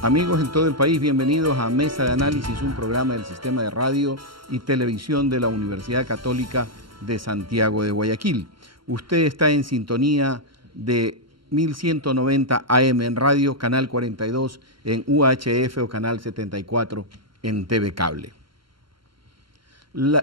Amigos en todo el país, bienvenidos a Mesa de Análisis, un programa del Sistema de Radio y Televisión de la Universidad Católica de Santiago de Guayaquil. Usted está en sintonía de 1190 AM en radio, canal 42 en UHF o canal 74 en TV Cable.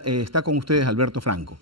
Está con ustedes Alberto Franco.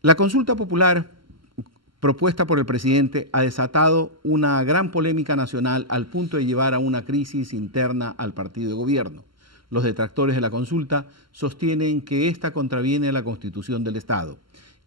La consulta popular propuesta por el presidente ha desatado una gran polémica nacional al punto de llevar a una crisis interna al partido de gobierno. Los detractores de la consulta sostienen que esta contraviene a la Constitución del Estado.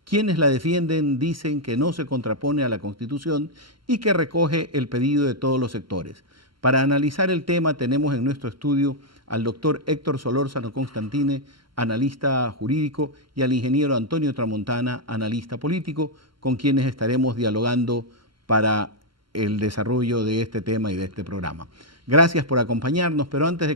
Quienes la defienden dicen que no se contrapone a la Constitución y que recoge el pedido de todos los sectores. Para analizar el tema tenemos en nuestro estudio al doctor Héctor Solórzano Constantine, analista jurídico, y al ingeniero Antonio Tramontana, analista político, con quienes estaremos dialogando para el desarrollo de este tema y de este programa. Gracias por acompañarnos, pero antes de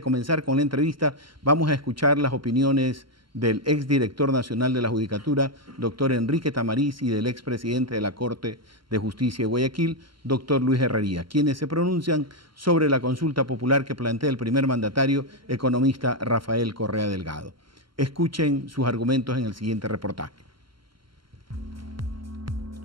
comenzar con la entrevista, vamos a escuchar las opiniones del exdirector nacional de la Judicatura, doctor Enrique Tamariz, y del expresidente de la Corte de Justicia de Guayaquil, doctor Luis Herrería, quienes se pronuncian sobre la consulta popular que plantea el primer mandatario, economista Rafael Correa Delgado. Escuchen sus argumentos en el siguiente reportaje.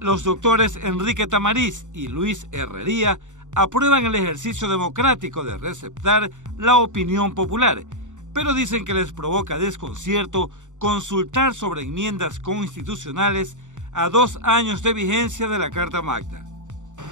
Los doctores Enrique Tamariz y Luis Herrería aprueban el ejercicio democrático de receptar la opinión popular, pero dicen que les provoca desconcierto consultar sobre enmiendas constitucionales a 2 años de vigencia de la Carta Magna.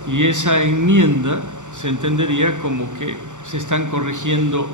Y esa enmienda se entendería como que se están corrigiendo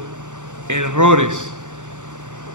errores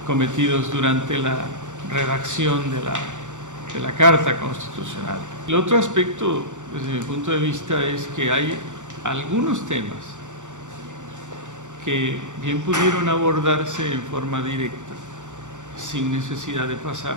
cometidos durante la redacción de la Carta Constitucional. El otro aspecto, desde mi punto de vista, es que hay algunos temas que bien pudieron abordarse en forma directa, sin necesidad de pasar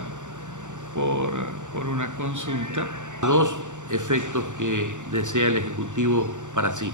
por una consulta. 2 efectos que desea el Ejecutivo para sí.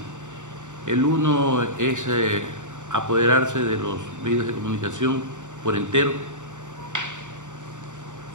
El uno es apoderarse de los medios de comunicación por entero,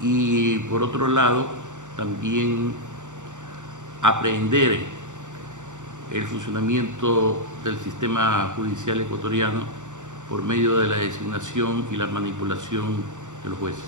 y por otro lado también aprehender el funcionamiento del sistema judicial ecuatoriano por medio de la designación y la manipulación de los jueces.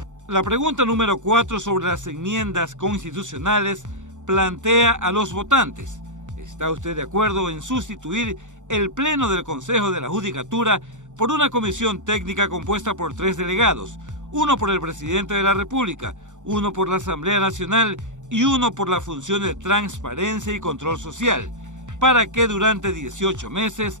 La pregunta número 4 sobre las enmiendas constitucionales plantea a los votantes: ¿está usted de acuerdo en sustituir el Pleno del Consejo de la Judicatura por una comisión técnica compuesta por 3 delegados, uno por el presidente de la República, uno por la Asamblea Nacional y uno por la función de transparencia y control social, para que durante 18 meses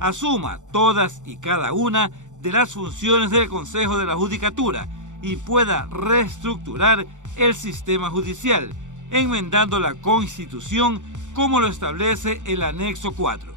asuma todas y cada una de las funciones del Consejo de la Judicatura y pueda reestructurar el sistema judicial, enmendando la Constitución como lo establece el anexo 4?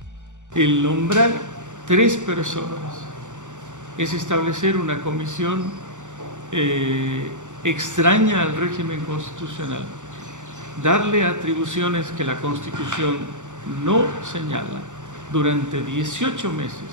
El nombrar 3 personas es establecer una comisión extraña al régimen constitucional, darle atribuciones que la Constitución no señala durante 18 meses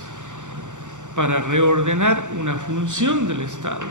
para reordenar una función del Estado,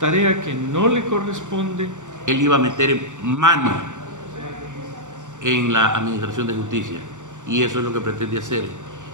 tarea que no le corresponde. Él iba a meter mano en la administración de justicia, y eso es lo que pretende hacer.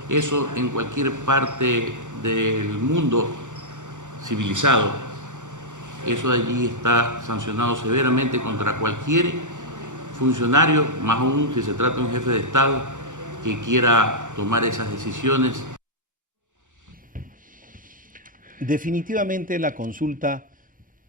Eso en cualquier parte del mundo civilizado, eso de allí está sancionado severamente contra cualquier funcionario, más aún si se trata de un jefe de Estado que quiera tomar esas decisiones. Definitivamente la consulta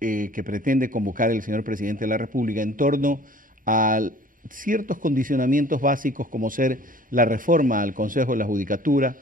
que pretende convocar el señor presidente de la República en torno a ciertos condicionamientos básicos, como ser la reforma al Consejo de la Judicatura,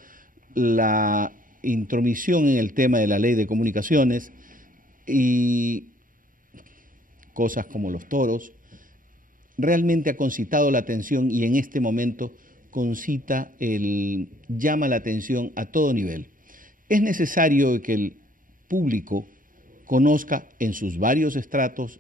la intromisión en el tema de la ley de comunicaciones y cosas como los toros, realmente ha concitado la atención, y en este momento llama la atención a todo nivel. Es necesario que el público conozca en sus varios estratos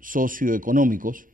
socioeconómicos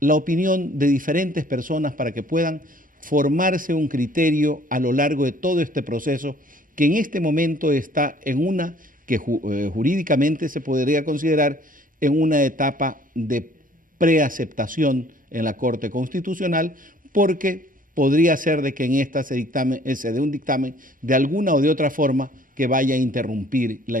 la opinión de diferentes personas para que puedan formarse un criterio a lo largo de todo este proceso, que en este momento está en una que jurídicamente se podría considerar en una etapa de preaceptación en la Corte Constitucional, porque podría ser de que en esta se dé un dictamen de alguna o de otra forma que vaya a interrumpir la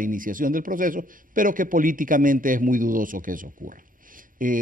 iniciación del proceso, pero que políticamente es muy dudoso que eso ocurra.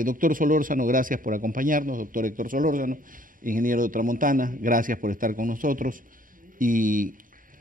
Doctor Solórzano, gracias por acompañarnos. Doctor Héctor Solórzano, ingeniero de Tramontana, gracias por estar con nosotros. Y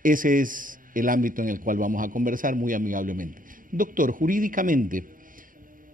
ese es el ámbito en el cual vamos a conversar muy amigablemente. Doctor, jurídicamente,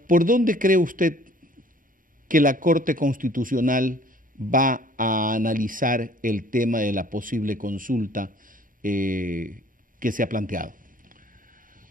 ¿por dónde cree usted que la Corte Constitucional va a analizar el tema de la posible consulta que se ha planteado?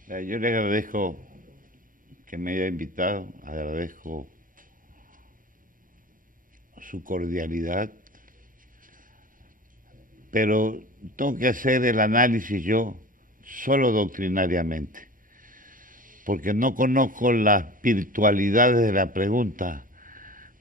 Yo le agradezco que me haya invitado, agradezco su cordialidad, pero tengo que hacer el análisis yo solo doctrinariamente, porque no conozco las virtualidades de la pregunta,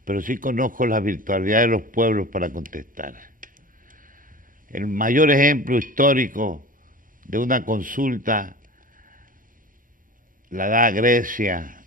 pero sí conozco las virtualidades de los pueblos para contestar. El mayor ejemplo histórico de una consulta la da Grecia,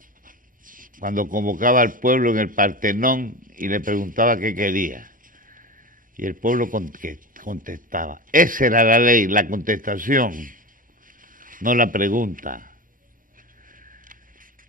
cuando convocaba al pueblo en el Partenón y le preguntaba qué quería. Y el pueblo contestaba. Esa era la ley, la contestación, no la pregunta.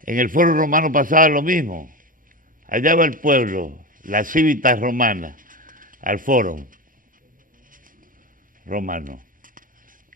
En el Foro Romano pasaba lo mismo. Allá va el pueblo, la civitas romana, al Foro Romano.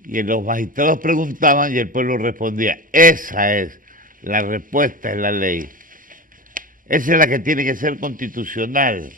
Y los magistrados preguntaban y el pueblo respondía. Esa es la respuesta, es la ley. Esa es la que tiene que ser constitucional,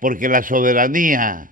porque la soberanía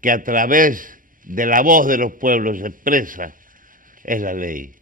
que a través de la voz de los pueblos se expresa es la ley.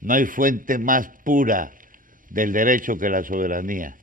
No hay fuente más pura del derecho que la soberanía.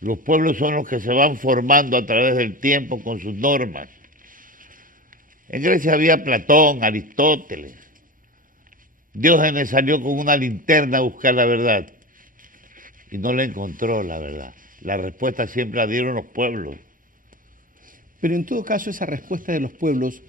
Los pueblos son los que se van formando a través del tiempo con sus normas. En Grecia había Platón, Aristóteles. Diógenes salió con una linterna a buscar la verdad y no la encontró, la verdad. La respuesta siempre la dieron los pueblos. Pero en todo caso esa respuesta de los pueblos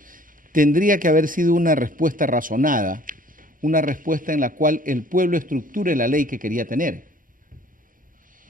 tendría que haber sido una respuesta razonada, una respuesta en la cual el pueblo estructure la ley que quería tener.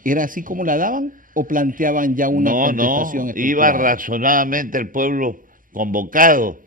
¿Era así como la daban o planteaban ya una contestación estructurada? Iba razonadamente el pueblo convocado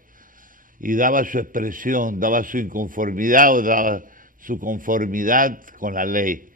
y daba su expresión, daba su inconformidad o daba su conformidad con la ley.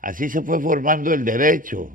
Así se fue formando el derecho,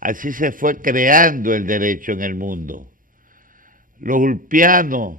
así se fue creando el derecho en el mundo. Los ulpianos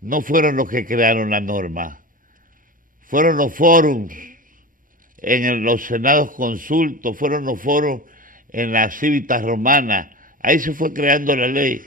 no fueron los que crearon la norma, fueron los fórums en los senados consultos, fueron los foros en las civitas romanas. Ahí se fue creando la ley,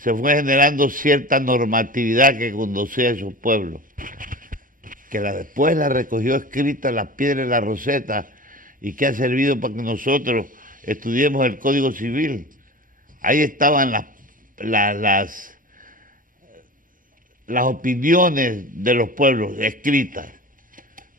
se fue generando cierta normatividad que conducía a esos pueblos, que después la recogió escrita en la piedra de la Roseta y que ha servido para que nosotros estudiemos el Código Civil. Ahí estaban las opiniones de los pueblos escritas.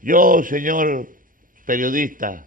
Yo, señor periodista,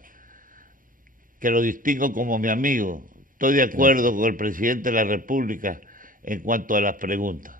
que lo distingo como mi amigo, estoy de acuerdo con el presidente de la República en cuanto a las preguntas.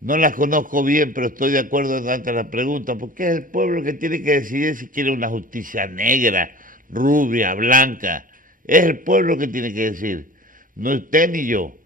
No las conozco bien, pero estoy de acuerdo en tanto las preguntas, porque es el pueblo que tiene que decidir si quiere una justicia negra, rubia, blanca. Es el pueblo que tiene que decir, no usted ni yo,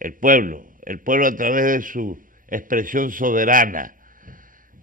el pueblo a través de su expresión soberana.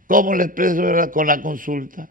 ¿Cómo la expresa soberana? Con la consulta.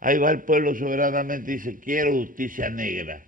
Ahí va el pueblo soberanamente y dice, quiero justicia negra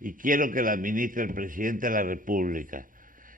y quiero que la administre el presidente de la República.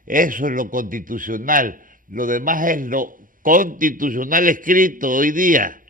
Eso es lo constitucional. Lo demás es lo constitucional escrito hoy día,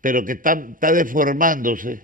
pero que está deformándose,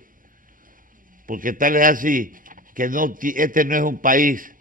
porque tal es así, que este no es un país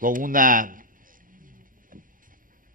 con una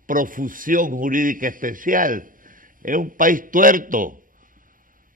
profusión jurídica especial, es un país tuerto,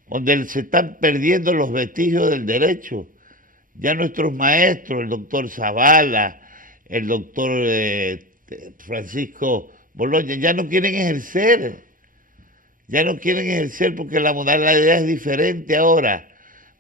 donde se están perdiendo los vestigios del derecho. Ya nuestros maestros, el doctor Zavala, el doctor Francisco Boloña, ya no quieren ejercer porque la modalidad es diferente ahora.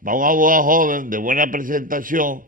Va un abogado joven de buena presentación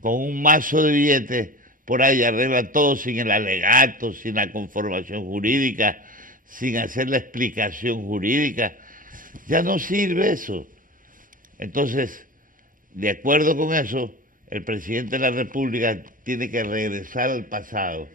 con un mazo de billetes por ahí, arregla todo sin el alegato, sin la conformación jurídica, sin hacer la explicación jurídica. Ya no sirve eso. Entonces, de acuerdo con eso, el presidente de la República tiene que regresar al pasado,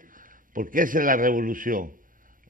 porque esa es la revolución,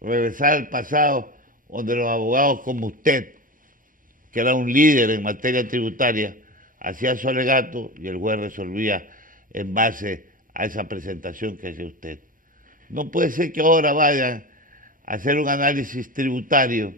regresar al pasado donde los abogados como usted, que era un líder en materia tributaria, hacían su alegato y el juez resolvía en base a esa presentación que hace usted. No puede ser que ahora vayan a hacer un análisis tributario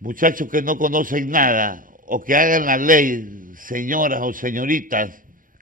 muchachos que no conocen nada o que hagan la ley, señoras o señoritas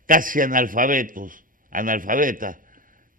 casi analfabetas,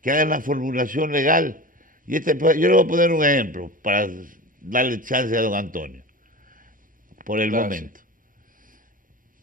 que hagan la formulación legal. Y yo le voy a poner un ejemplo para darle chance a don Antonio, por el momento.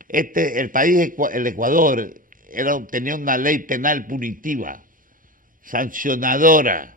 El país, el Ecuador, tenía una ley penal punitiva, sancionadora.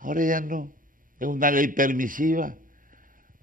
Ahora ya no, es una ley permisiva.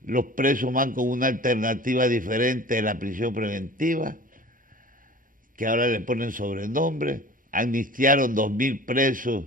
Los presos van con una alternativa diferente de la prisión preventiva, que ahora le ponen sobrenombre. Amnistiaron 2.000 presos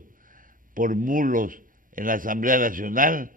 por mulos en la Asamblea Nacional.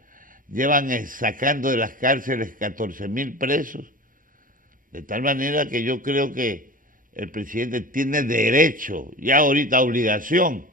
Llevan sacando de las cárceles 14.000 presos. De tal manera que yo creo que el presidente tiene derecho, ya ahorita obligación,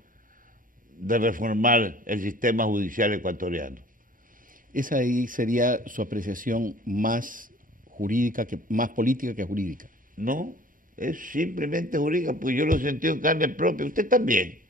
de reformar el sistema judicial ecuatoriano. Esa ahí sería su apreciación más jurídica, más política que jurídica. No, es simplemente jurídica, porque yo lo sentí en carne propia, usted también.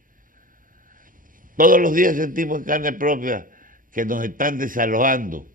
Todos los días sentimos en carne propia que nos están desalojando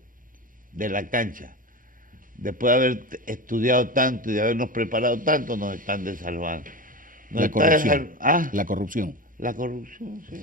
de la cancha. Después de haber estudiado tanto y de habernos preparado tanto, nos están desalojando. La corrupción. La corrupción. La corrupción, sí.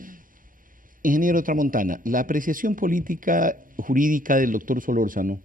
Ingeniero Tramontana, la apreciación política jurídica del doctor Solórzano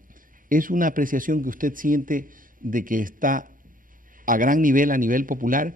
es una apreciación que usted siente de que está a gran nivel, a nivel popular,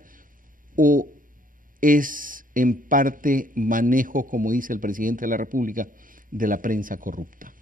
o es en parte manejo, como dice el presidente de la República, de la prensa corrupta.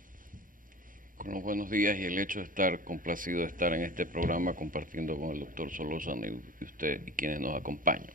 Con los buenos días y el hecho de estar complacido de estar en este programa compartiendo con el doctor Solórzano y usted y quienes nos acompañan.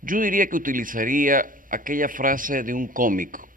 Yo diría que utilizaría aquella frase de un cómico.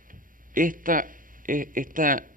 Esta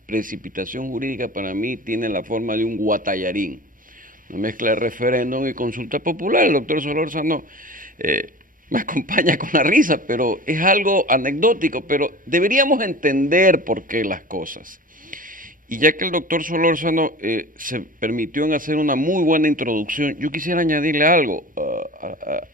precipitación jurídica para mí tiene la forma de un guatallarín, una mezcla de referéndum y consulta popular. El doctor Solórzano me acompaña con la risa, pero es algo anecdótico, pero deberíamos entender por qué las cosas. Y ya que el doctor Solórzano se permitió en hacer una muy buena introducción, yo quisiera añadirle algo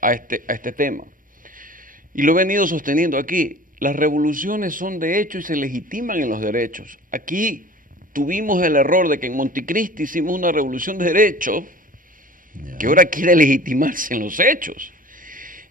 a este tema. Y lo he venido sosteniendo aquí. Las revoluciones son de hecho y se legitiman en los derechos. Aquí tuvimos el error de que en Montecristi hicimos una revolución de derechos que ahora quiere legitimarse en los hechos.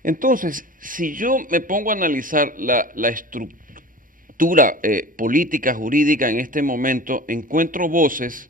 Entonces, si yo me pongo a analizar la estructura política, jurídica en este momento, encuentro voces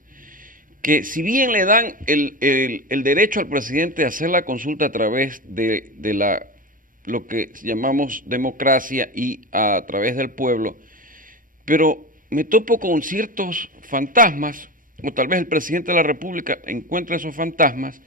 que si bien le dan el derecho al presidente a hacer la consulta a través de lo que llamamos democracia y a través del pueblo, pero me topo con ciertos fantasmas, o tal vez el presidente de la República encuentra esos fantasmas,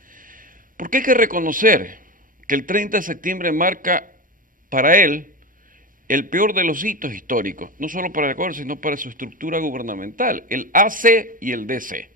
porque hay que reconocer que el 30 de septiembre marca para él el peor de los hitos históricos, no solo para el Ecuador, sino para su estructura gubernamental, el AC y el DC.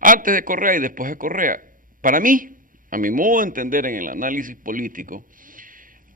Antes de Correa y después de Correa, para mí, a mi modo de entender en el análisis político,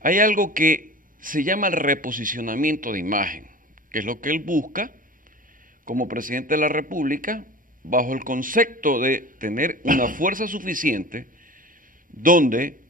hay algo que se llama el reposicionamiento de imagen, que es lo que él busca como presidente de la República, bajo el concepto de tener una fuerza suficiente donde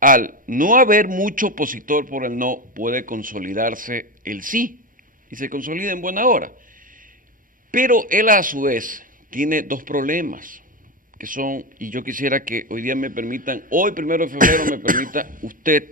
al no haber mucho opositor por el no, puede consolidarse el sí, y se consolida en buena hora. Pero él a su vez tiene dos problemas, que son, y yo quisiera que hoy día me permitan, hoy 1 de febrero me permita usted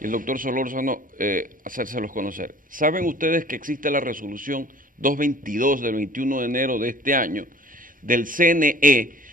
y el doctor Solórzano hacérselos conocer. ¿Saben ustedes que existe la resolución 222 del 21 de enero de este año del CNE,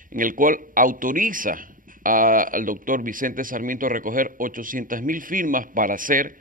en el cual autoriza al doctor Vicente Sarmiento a recoger 800.000 firmas para hacer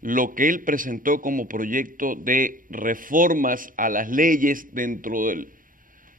lo que él presentó como proyecto de reformas a las leyes dentro del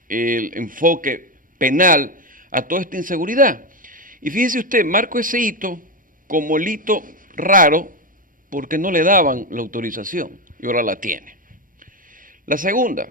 enfoque penal a toda esta inseguridad? Y fíjese usted, marco ese hito como el hito raro porque no le daban la autorización y ahora la tiene. La segunda,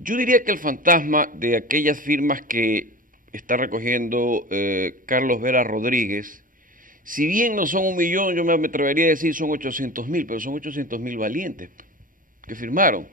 yo diría que el fantasma de aquellas firmas que está recogiendo Carlos Vera Rodríguez, si bien no son 1 millón, yo me atrevería a decir son 800.000, pero son 800.000 valientes que firmaron.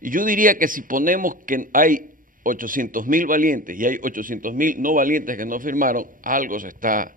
Y yo diría que si ponemos que hay 800.000 valientes y hay 800.000 no valientes que no firmaron, algo se está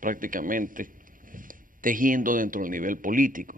prácticamente tejiendo dentro del nivel político.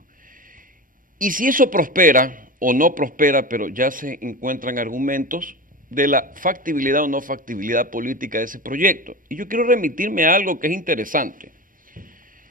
Y si eso prospera o no prospera, pero ya se encuentran argumentos de la factibilidad o no factibilidad política de ese proyecto. Y yo quiero remitirme a algo que es interesante,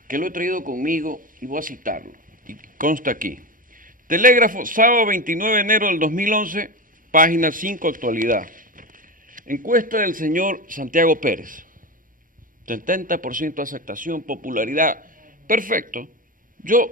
que lo he traído conmigo y voy a citarlo. Y consta aquí. Telégrafo, sábado 29 de enero del 2011, página 5, actualidad. Encuesta del señor Santiago Pérez. 70% aceptación, popularidad. Perfecto. Yo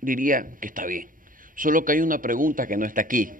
diría que está bien. Solo que hay una pregunta que no está aquí.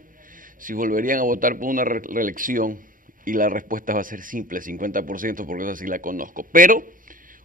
Si volverían a votar por una reelección, y la respuesta va a ser simple, 50%, porque esa sí la conozco. Pero,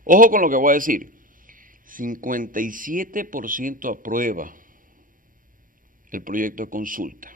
ojo con lo que voy a decir. 57% aprueba el proyecto de consulta.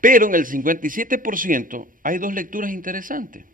Pero en el 57% hay 2 lecturas interesantes.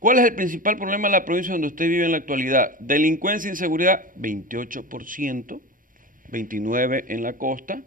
¿Cuál es el principal problema de la provincia donde usted vive en la actualidad? Delincuencia e inseguridad, 28%, 29% en la costa,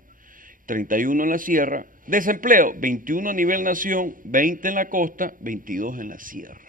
31% en la sierra. Desempleo, 21% a nivel nación, 20% en la costa, 22% en la sierra.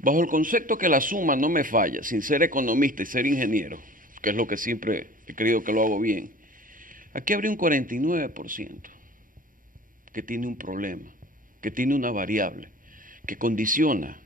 Bajo el concepto que la suma no me falla, sin ser economista y ser ingeniero, que es lo que siempre he creído que lo hago bien, aquí habría un 49% que tiene un problema, que tiene una variable, que condiciona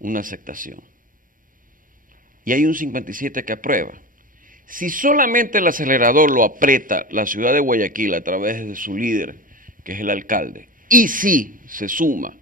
una aceptación. Y hay un 57% que aprueba. Si solamente el acelerador lo aprieta la ciudad de Guayaquil a través de su líder, que es el alcalde, y si se suma,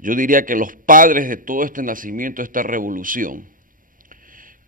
yo diría que los padres de todo este nacimiento, de esta revolución,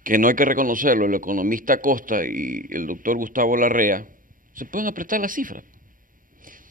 que no hay que reconocerlo, el economista Costa y el doctor Gustavo Larrea, se pueden apretar las cifras.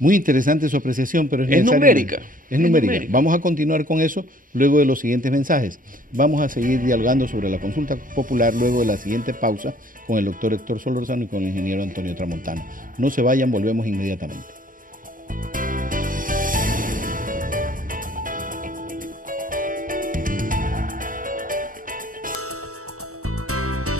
Muy interesante su apreciación, pero es numérica. Es numérica. Vamos a continuar con eso luego de los siguientes mensajes. Vamos a seguir dialogando sobre la consulta popular luego de la siguiente pausa con el doctor Héctor Solórzano y con el ingeniero Antonio Tramontano. No se vayan, volvemos inmediatamente.